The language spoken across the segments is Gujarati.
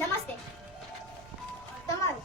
નમસ્તે. તમારું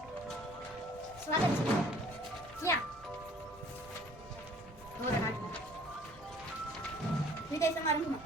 સ્વાગત છે. ક્યાં? ધોરણ 8 વિદાય સમારંભમાં.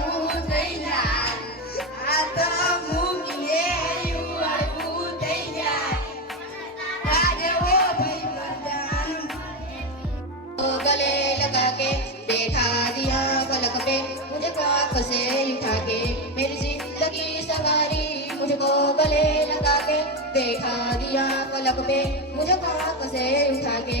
गले लगा के देखा दिया पलक पे मुझको आँख से उठा के मेरी जिंदगी सवारी मुझको गले लगा के देखा दिया पलक पे मुझको आँख से उठा के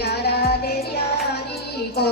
यारा तेरी यारी को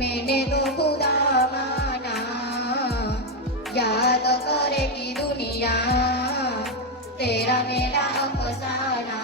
मैंने तो खुदा माना याद करेगी दुनिया तेरा मेरा अफसाना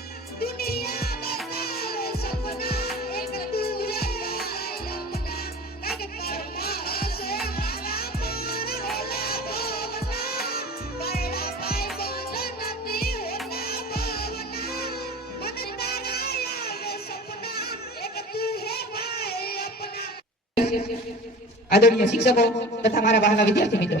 આદરણીય શિક્ષકો તથા મારા વહાલા વિદ્યાર્થી મિત્રો,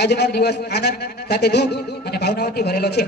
આજનો દિવસ આનંદ સાથે દુઃખ અને ભાવનાઓથી ભરેલો છે,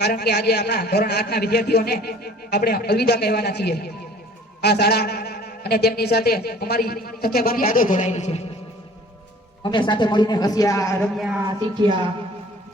કારણ કે આજે આપણા ધોરણ 8 ના વિદ્યાર્થીઓને આપણે અલવિદા કહેવાના છીએ. આ શાળા અને તેમની સાથે અમારી સંખ્યાબંધ યાદો જોડાયેલી છે. અમે સાથે મળીને હસ્યા, રમ્યા, શીખ્યા,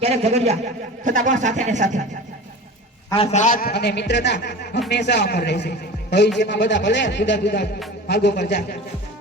ક્યારેક ઝઘડ્યા, છતાં પણ સાથે ને સાથે. આ સાથ અને મિત્રતા હંમેશા અમર રહેશે. ભવિષ્યમાં બધા ભલે જુદા જુદા માર્ગો પર જાય,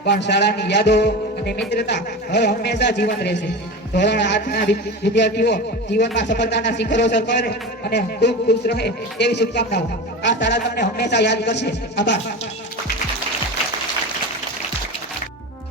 પણ શાળાની યાદો અને મિત્રતા હવે હંમેશા જીવંત રહેશે. ધોરણ 8 ના વિદ્યાર્થીઓ જીવનમાં સફળતાના શિખરો સર કરે અને ખૂબ ખુશ રહે તેવી શુભકામનાઓ. આ શાળા તમને હંમેશા યાદ કરશે. આભાર.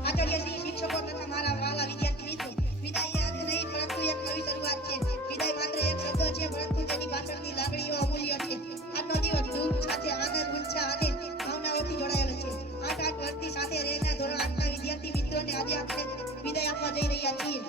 આચાર્યશ્રી, શિક્ષકો તથા મારા વહાલા વિદ્યાર્થી મિત્રો, વિદાય યાદ નહીં પરંતુ એક નવી શરૂઆત છે. વિદાય માત્ર એક શબ્દ છે, પરંતુ તેની પાછળની લાગણીઓ અમૂલ્ય છે. આજનો દિવસ દુઃખ સાથે આનંદ, ઉત્સાહ અને ભાવનાઓથી જોડાયેલો છે. 8 વર્ષથી સાથે રહેલા ધોરણ 8 ના વિદ્યાર્થી મિત્રોને આજે આપણે વિદાય આપવા જઈ રહ્યા છીએ.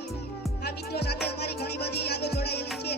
આ મિત્રો સાથે અમારી ઘણી બધી યાદો જોડાયેલી છે.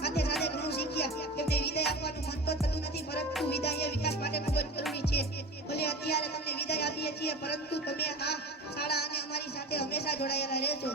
સાથે સાથે ઘણું શીખ્યા. તેમને વિદાય આપવાનું મન તો થતું નથી, પરંતુ વિદાય એ વિકાસ માટે ખૂબ જ જરૂરી છે. ભલે અત્યારે તમને વિદાય આપીએ છીએ, પરંતુ તમે આ શાળા અને અમારી સાથે હંમેશા જોડાયેલા રહેશો.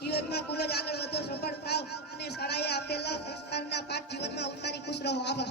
જીવનમાં ખૂબ જ આગળ વધો, સફળ થાવ અને શાળાએ આપેલા સંસ્કારના પાઠ જીવનમાં ઉતારી ખુશ રહો. આભાર.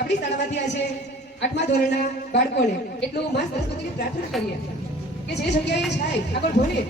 આપણી શાળામાંથી આજે 8મા ધોરણના બાળકોને એટલું માં સરસ્વતીને પ્રાર્થના કરીએ કે જે જગ્યાએ જાય આગળ ભણે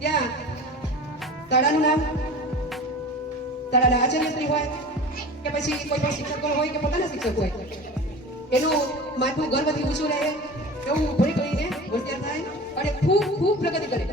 ત્યાં શાળાનું નામ, શાળાના આચાર્યશ્રી હોય કે પછી કોઈ પણ શિક્ષકો હોય કે પોતાના શિક્ષક હોય, એનું માથું ગર્વથી ઊંચું રહે એવું ભણી ગણીને હોશિયાર થાય અને ખૂબ ખૂબ પ્રગતિ કરે.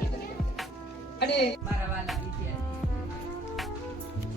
અને મારા વાલા વિદ્યાર્થી,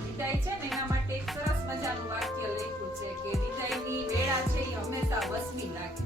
વિદાય છે ને એના માટે એક સરસ મજાનું વાક્ય લખ્યું છે કે વિદાયની વેળા છે એ હંમેશા વસમી લાગે.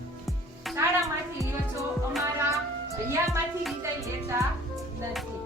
શાળામાંથી લ્યો અમારા અહીંયામાંથી વિદાય લેતા નથી.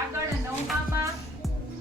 આગળ 9માં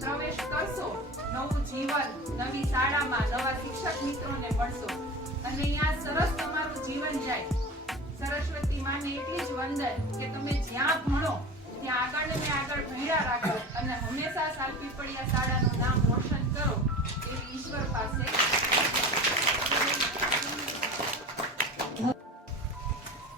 પ્રવેશ કરશો, નવું જીવન, નવી શાળામાં નવા શિક્ષક મિત્રોને મળશો અને અહીંયા સરસ તમારું જીવન જાય. સરસ્વતી માને એટલી જ વંદન કે તમે જ્યાં ભણો ત્યાં આગળ ને આગળ ભણ્યા રાખો અને હંમેશા સાલપીપળિયા શાળાનું નામ રોશન કરો એવી ઈશ્વર પાસે.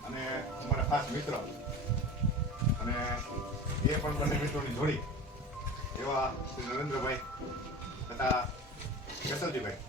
અને અમારા ખાસ મિત્ર અને એ પણ બંને મિત્રોની જોડી એવા શ્રી નરેન્દ્રભાઈ તથા કેશવજીભાઈ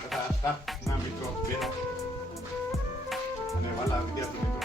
તથા સ્ટાફના મિત્રો, બહેનો અને વાલા વિદ્યાર્થી મિત્રો,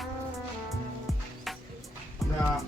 હમણાં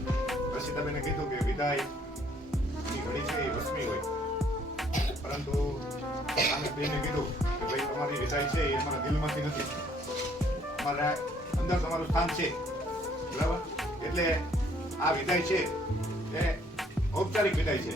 રસીદાબેને કીધું કે વિદાયની ઘડી છે એ વસમી હોય, પરંતુ આને બેને કીધું કે ભાઈ તમારી વિદાય છે એ અમારા દિલમાંથી નથી, અમારા અંદર તમારું સ્થાન છે, બરાબર? એટલે આ વિદાય છે એ ઔપચારિક વિદાય છે.